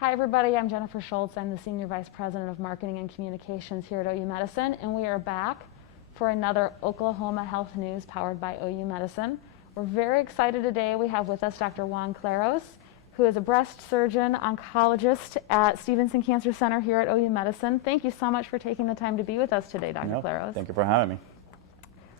Hi everybody, I'm Jennifer Schultz. I'm the Senior Vice President of Marketing and Communications here at OU Medicine, and we are back for another Oklahoma Health News powered by OU Medicine. We're very excited today. We have with us Dr. Juan Claros, who is a breast surgeon oncologist at Stephenson Cancer Center here at OU Medicine. Thank you so much for taking the time to be with us today, Dr. Claros. Thank you for having me.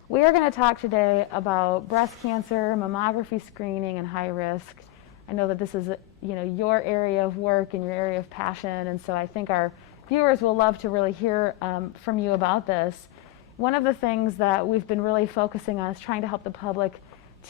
We are going to talk today about breast cancer, mammography screening, and high risk. I know that this is your area of work and your area of passion, and so I think our viewers will love to really hear from you about this. One of the things that we've been really focusing on is trying to help the public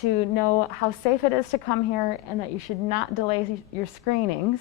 to know how safe it is to come here and that you should not delay your screenings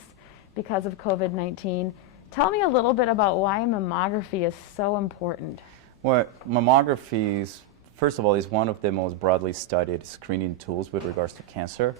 because of COVID-19. Tell me a little bit about why mammography is so important. Well, mammography is, first of all, is one of the most broadly studied screening tools with regards to cancer.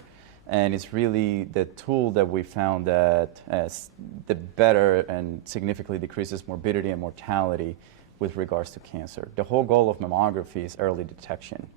And it's really the tool that we found that the better and significantly decreases morbidity and mortality with regards to cancer. The whole goal of mammography is early detection.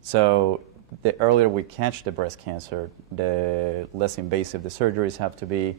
So the earlier we catch the breast cancer, the less invasive the surgeries have to be,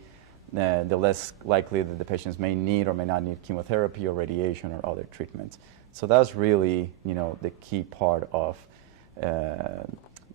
the less likely that the patients may need or may not need chemotherapy or radiation or other treatments. So that's really, the key part of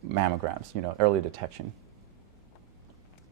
mammograms, early detection.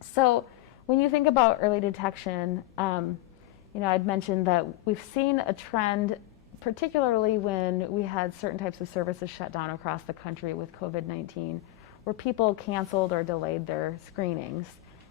So when you think about early detection, I'd mentioned that we've seen a trend, particularly when we had certain types of services shut down across the country with COVID-19, where people canceled or delayed their screenings.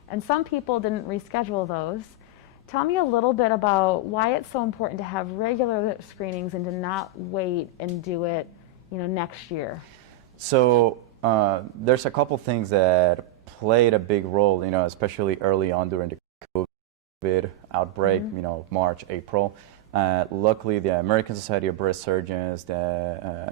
And some people didn't reschedule those. Tell me a little bit about why it's so important to have regular screenings and to not wait and do it, next year. So there's a couple things that played a big role, especially early on during the COVID outbreak, March, April. Luckily, the American Society of Breast Surgeons, the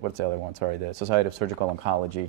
what's the other one? Sorry, the Society of Surgical Oncology,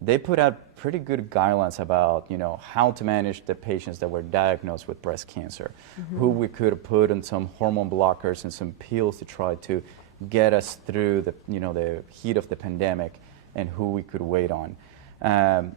they put out pretty good guidelines about, how to manage the patients that were diagnosed with breast cancer, who we could put on some hormone blockers and some pills to try to get us through the, the heat of the pandemic, and who we could wait on.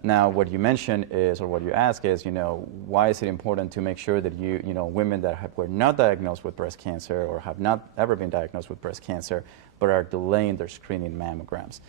Now, what you mentioned is, or what you ask is, why is it important to make sure that women that were not diagnosed with breast cancer or have not ever been diagnosed with breast cancer, but are delaying their screening mammograms?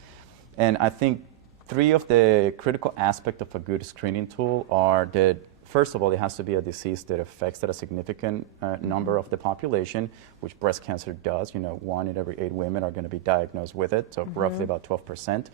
And I think three of the critical aspects of a good screening tool are that, first of all, it has to be a disease that affects a significant number of the population, which breast cancer does. 1 in every 8 women are going to be diagnosed with it, so roughly about 12%.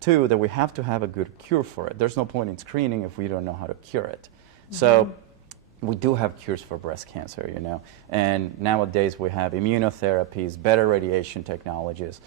2, that we have to have a good cure for it. There's no point in screening if we don't know how to cure it. So we do have cures for breast cancer, and nowadays we have immunotherapies, better radiation technologies,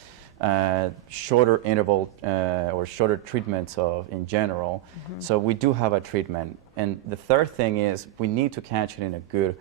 shorter interval or shorter treatments in general. So we do have a treatment. And the third thing is we need to catch it in a good,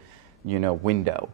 window.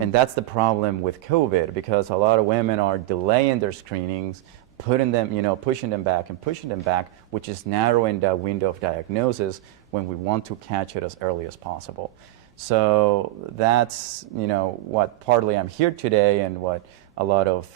And that's the problem with COVID, because a lot of women are delaying their screenings, pushing them back, which is narrowing that window of diagnosis when we want to catch it as early as possible. So that's, what partly I'm here today, and what a lot of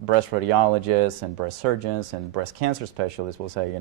breast radiologists and breast surgeons and breast cancer specialists will say,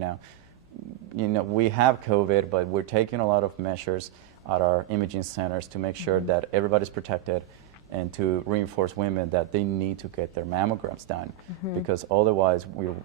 we have COVID, but we're taking a lot of measures at our imaging centers to make sure that everybody's protected, and to reinforce women that they need to get their mammograms done, because otherwise we're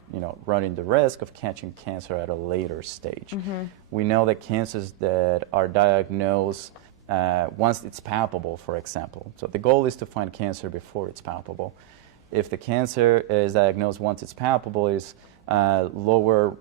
running the risk of catching cancer at a later stage. We know that cancers that are diagnosed once it's palpable, for example. So the goal is to find cancer before it's palpable. If the cancer is diagnosed once it's palpable, is lower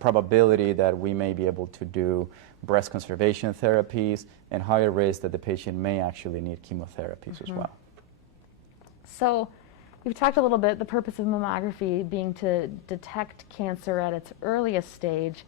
probability that we may be able to do breast conservation therapies, and higher risk that the patient may actually need chemotherapies as well. So you've talked a little bit, the purpose of mammography being to detect cancer at its earliest stage.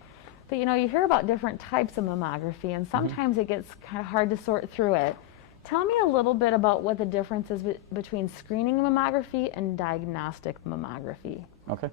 But you hear about different types of mammography, and sometimes it gets kind of hard to sort through it. Tell me a little bit about what the difference is between screening mammography and diagnostic mammography. Okay.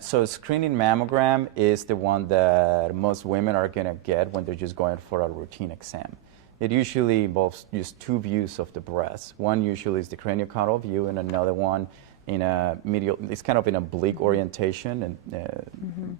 So screening mammogram is the one that most women are going to get when they're just going for a routine exam. It usually involves just 2 views of the breast. One usually is the craniocaudal view, and another one in a medial, it's kind of in a oblique orientation and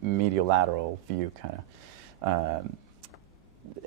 medial-lateral view kind of.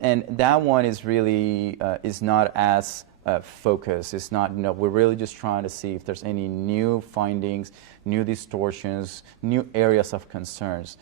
And that one is really, is not as focused. It's not, we're really just trying to see if there's any new findings, new distortions, new areas of concerns.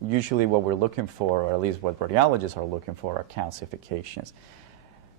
Usually what we're looking for, or at least what radiologists are looking for, are calcifications.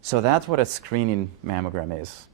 So that's what a screening mammogram is.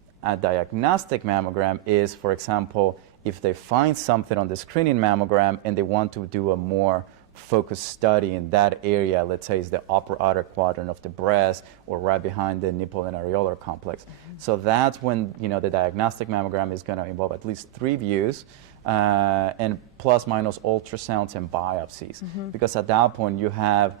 A diagnostic mammogram is, for example, if they find something on the screening mammogram and they want to do a more focused study in that area, let's say it's the upper outer quadrant of the breast or right behind the nipple and areolar complex. So that's when the diagnostic mammogram is going to involve at least 3 views and plus minus ultrasounds and biopsies. Because at that point you have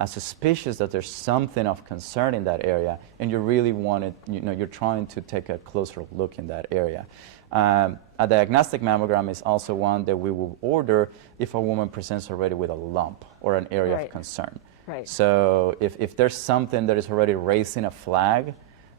a suspicious that there's something of concern in that area, and you really want it, you're trying to take a closer look in that area. A diagnostic mammogram is also one that we will order if a woman presents already with a lump or an area of concern. So if there's something that is already raising a flag,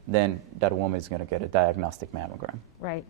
then that woman is going to get a diagnostic mammogram. Right.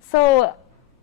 So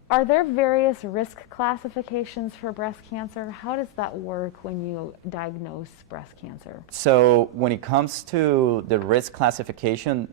are there various risk classifications for breast cancer? How does that work when you diagnose breast cancer? So when it comes to the risk classification,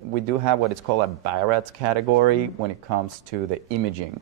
we do have what is called a BI-RADS category when it comes to the imaging.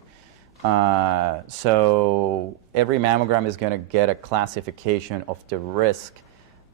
So every mammogram is going to get a classification of the risk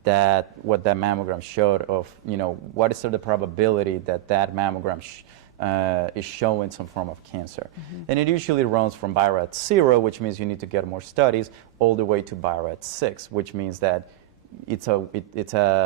that what that mammogram showed of, what is the probability that that mammogram is showing some form of cancer. And it usually runs from BI-RADS 0, which means you need to get more studies, all the way to BI-RADS 6, which means that it's a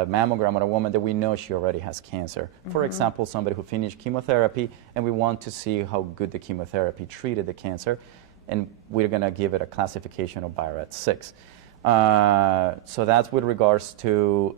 mammogram on a woman that we know she already has cancer. For example, somebody who finished chemotherapy, and we want to see how good the chemotherapy treated the cancer, and we're going to give it a classification of BI-RADS 6. So that's with regards to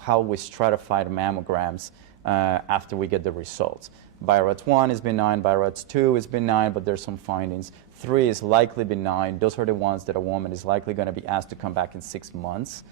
how we stratify mammograms after we get the results. BI-RADS 1 is benign, BI-RADS 2 is benign, but there's some findings. 3 is likely benign. Those are the ones that a woman is likely going to be asked to come back in 6 months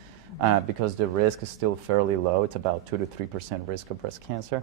because the risk is still fairly low. It's about 2 to 3% risk of breast cancer.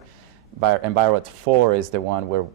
And BI-RADS 4 is the one where,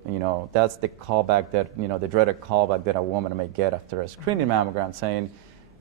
that's the callback that, the dreaded callback that a woman may get after a screening mammogram saying,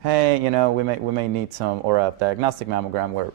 hey, we may need some, or a diagnostic mammogram where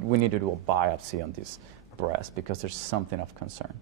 we need to do a biopsy on this breast because there's something of concern.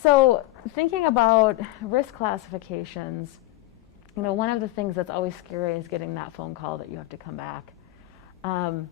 So thinking about risk classifications, one of the things that's always scary is getting that phone call that you have to come back. And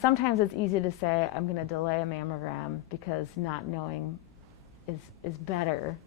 sometimes it's easy to say, I'm going to delay a mammogram because not knowing is better.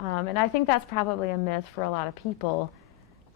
And I think that's probably a myth for a lot of people.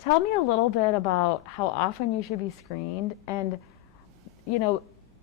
Tell me a little bit about how often you should be screened and,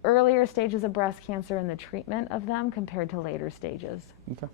earlier stages of breast cancer and the treatment of them compared to later stages. Okay.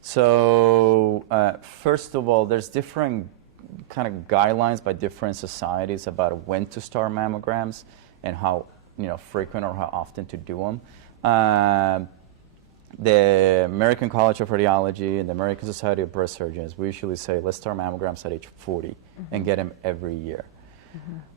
So first of all, there's different kind of guidelines by different societies about when to start mammograms and how frequent or how often to do them. The American College of Radiology and the American Society of Breast Surgeons, we usually say let's start mammograms at age 40 and get them every year.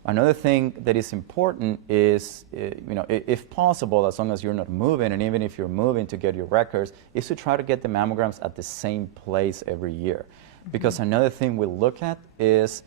Another thing that is important is, if possible, as long as you're not moving, and even if you're moving to get your records, is to try to get the mammograms at the same place every year. Because another thing we look at is,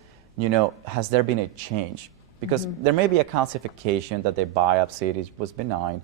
has there been a change? Because there may be a calcification that they biopsied, it was benign,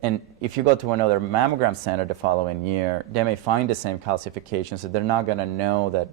and if you go to another mammogram center the following year, they may find the same calcification, so they're not going to know that,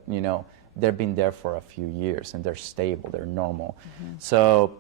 they've been there for a few years and they're stable, they're normal. So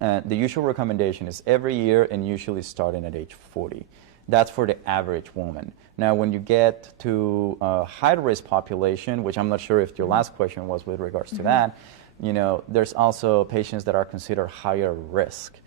the usual recommendation is every year and usually starting at age 40. That's for the average woman. Now, when you get to a high-risk population, which I'm not sure if your last question was with regards to that, there's also patients that are considered higher risk.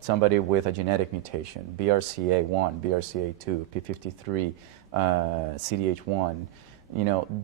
Somebody with a genetic mutation, BRCA1, BRCA2, P53, CDH1,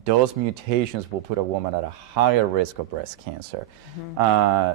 those mutations will put a woman at a higher risk of breast cancer.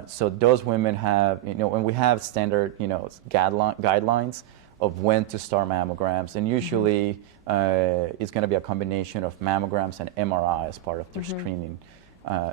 So those women have, and we have standard, guidelines of when to start mammograms, and usually it's going to be a combination of mammograms and MRI as part of their screening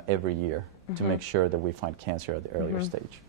every year to make sure that we find cancer at the earlier stage.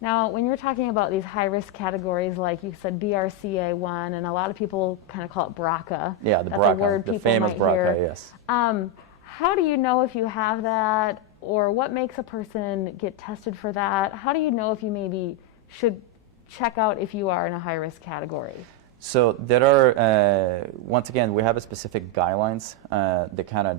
Now, when you're talking about these high-risk categories, like you said, BRCA1, and a lot of people kind of call it BRCA. Yeah, the That's BRCA, a word the people famous might BRCA, hear. yes. How do you know if you have that, or what makes a person get tested for that? How do you know if you maybe should check out if you are in a high-risk category? So there are, once again, we have a specific guidelines that kind of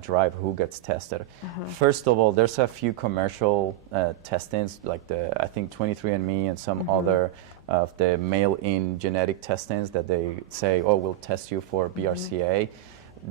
drive who gets tested. First of all, there's a few commercial testings, like I think 23andMe and some other of the mail-in genetic testings that they say, oh, we'll test you for BRCA.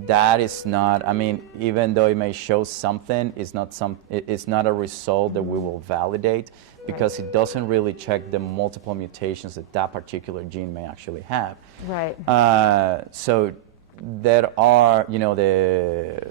That is not, I mean, even though it may show something, it's not a result that we will validate, because it doesn't really check the multiple mutations that that particular gene may actually have. Right. So there are, you know, the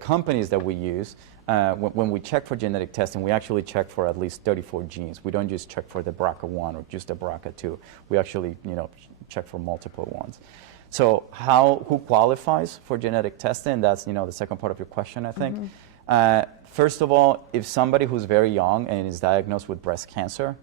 companies that we use, when we check for genetic testing, we actually check for at least 34 genes. We don't just check for the BRCA1 or just the BRCA2. We actually, you know, check for multiple ones. So who qualifies for genetic testing? That's, you know, the second part of your question, I think. First of all, if somebody who's very young and is diagnosed with breast cancer,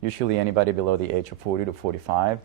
usually anybody below the age of 40 to 45,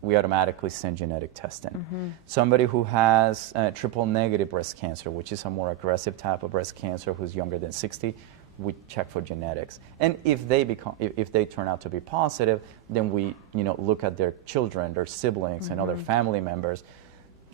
we automatically send genetic testing. Somebody who has triple negative breast cancer, which is a more aggressive type of breast cancer, who's younger than 60, we check for genetics. And if they turn out to be positive, then we, you know, look at their children, their siblings, and other family members,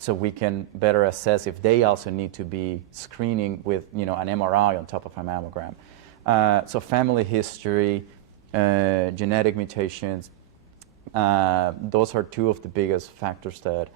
so we can better assess if they also need to be screening with, you know, an MRI on top of a mammogram. So family history, genetic mutations, those are two of the biggest factors that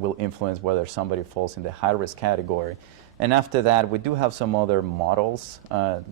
will influence whether somebody falls in the high-risk category. And after that, we do have some other models,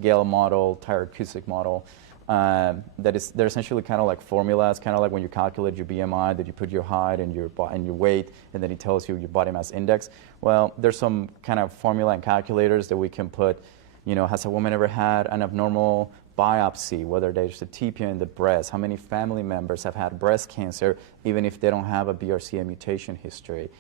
Gale model, Tyrer-Cuzick model, they're essentially kind of like formulas, kind of like when you calculate your BMI, that you put your height and your weight, and then it tells you your body mass index. Well, there's some kind of formula and calculators that we can put, you know, has a woman ever had an abnormal biopsy, whether there's a TPA in the breast, how many family members have had breast cancer, even if they don't have a BRCA mutation history.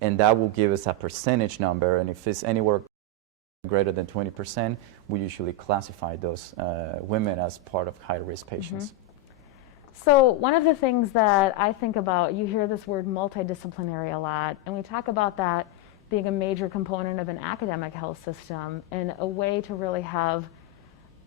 And that will give us a percentage number, and if it's anywhere greater than 20%, we usually classify those women as part of high-risk patients. So one of the things that I think about, you hear this word multidisciplinary a lot, and we talk about that being a major component of an academic health system and a way to really have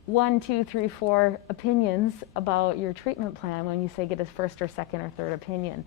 1, 2, 3, 4 opinions about your treatment plan when you say get a first or second or third opinion.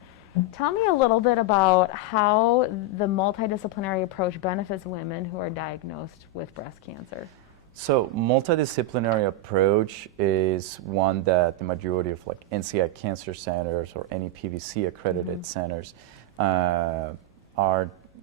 Tell me a little bit about how the multidisciplinary approach benefits women who are diagnosed with breast cancer. So multidisciplinary approach is one that the majority of like NCI cancer centers or any PVC accredited centers are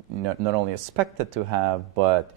not only expected to have, but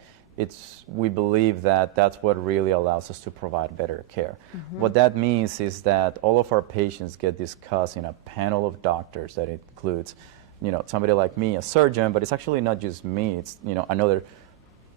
we believe that that's what really allows us to provide better care. What that means is that all of our patients get discussed in a panel of doctors that includes, you know, somebody like me, a surgeon, but it's actually not just me, it's, you know, another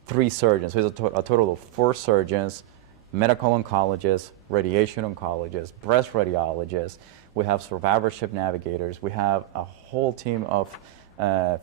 3 surgeons. So it's a total of 4 surgeons, medical oncologists, radiation oncologists, breast radiologists. We have survivorship navigators. We have a whole team of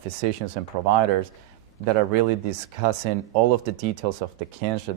physicians and providers that are really discussing all of the details of the cancer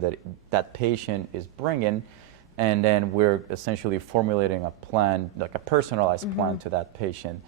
that patient is bringing, and then we're essentially formulating a plan, like a personalized plan to that patient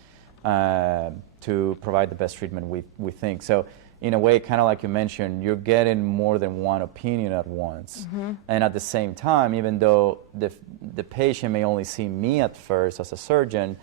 to provide the best treatment we think. So in a way, kind of like you mentioned, you're getting more than one opinion at once. And at the same time, even though the patient may only see me at first as a surgeon,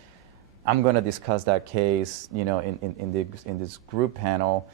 I'm going to discuss that case, you know, in this group panel,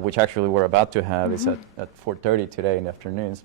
which actually we're about to have. It's at 4:30 today in the afternoons,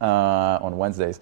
on Wednesdays.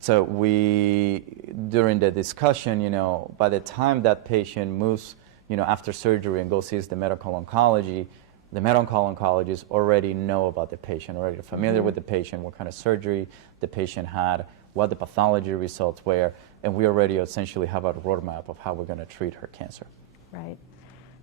So during the discussion, you know, by the time that patient moves, you know, after surgery and goes sees the medical oncology, the medical oncologists already know about the patient, already familiar with the patient, what kind of surgery the patient had, what the pathology results were, and we already essentially have a roadmap of how we're going to treat her cancer. Right.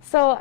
So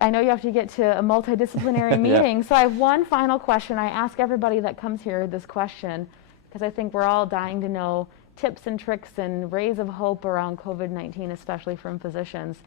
I know you have to get to a multidisciplinary meeting, so I have one final question. I ask everybody that comes here this question, because I think we're all dying to know tips and tricks and rays of hope around COVID-19, especially from physicians.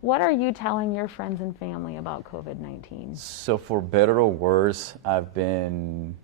What are you telling your friends and family about COVID-19? So for better or worse, I've been,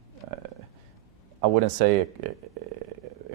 I wouldn't say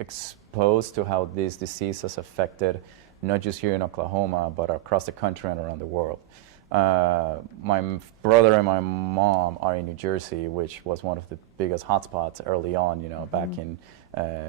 exposed to how this disease has affected not just here in Oklahoma, but across the country and around the world. My brother and my mom are in New Jersey, which was one of the biggest hotspots early on, back in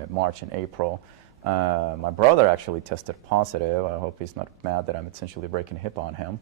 March and April. My brother actually tested positive. I hope he's not mad that I'm essentially breaking hip on him.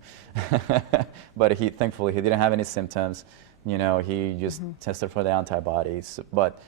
But thankfully, he didn't have any symptoms. He just tested for the antibodies. But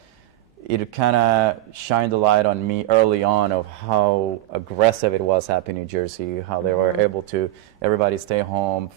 it kind of shined the light on me early on of how aggressive it was up in New Jersey, how they were able to, everybody stay home,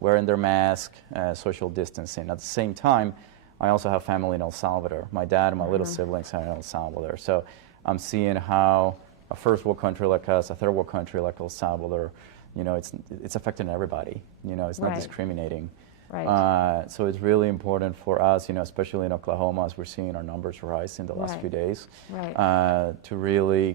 wearing their mask, social distancing. At the same time, I also have family in El Salvador. My dad and my little siblings are in El Salvador. So I'm seeing how a first world country like us, a third world country like El Salvador, it's affecting everybody. It's not discriminating. Right. So it's really important for us, especially in Oklahoma, as we're seeing our numbers rise in the last few days, to really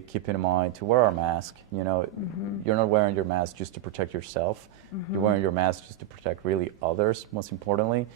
keep in mind to wear our mask. You're not wearing your mask just to protect yourself. You're wearing your mask just to protect really others, most importantly,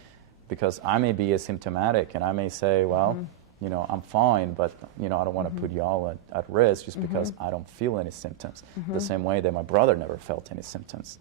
because I may be asymptomatic and I may say, well, I'm fine, but I don't want to put y'all at risk just because I don't feel any symptoms. The same way that my brother never felt any symptoms.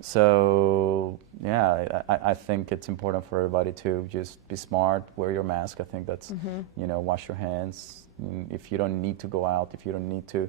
So yeah, I think it's important for everybody to just be smart, wear your mask. I think that's wash your hands. If you don't need to go out, if you don't need to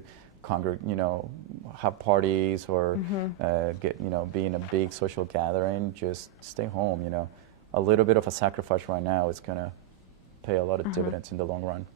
have parties or be in a big social gathering, just stay home. A little bit of a sacrifice right now is gonna pay a lot of dividends in the long run.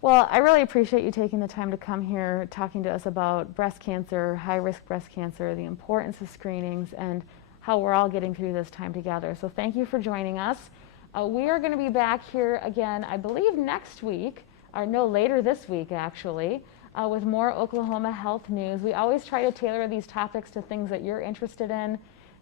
Well, I really appreciate you taking the time to come here, talking to us about breast cancer, high-risk breast cancer, the importance of screenings, and how we're all getting through this time together. So thank you for joining us. We are going to be back here again, I believe next week, or no, later this week actually, with more Oklahoma health news. We always try to tailor these topics to things that you're interested in.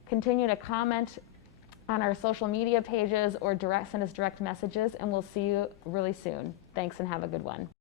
Continue to comment on our social media pages or send us direct messages, and we'll see you really soon. Thanks and have a good one.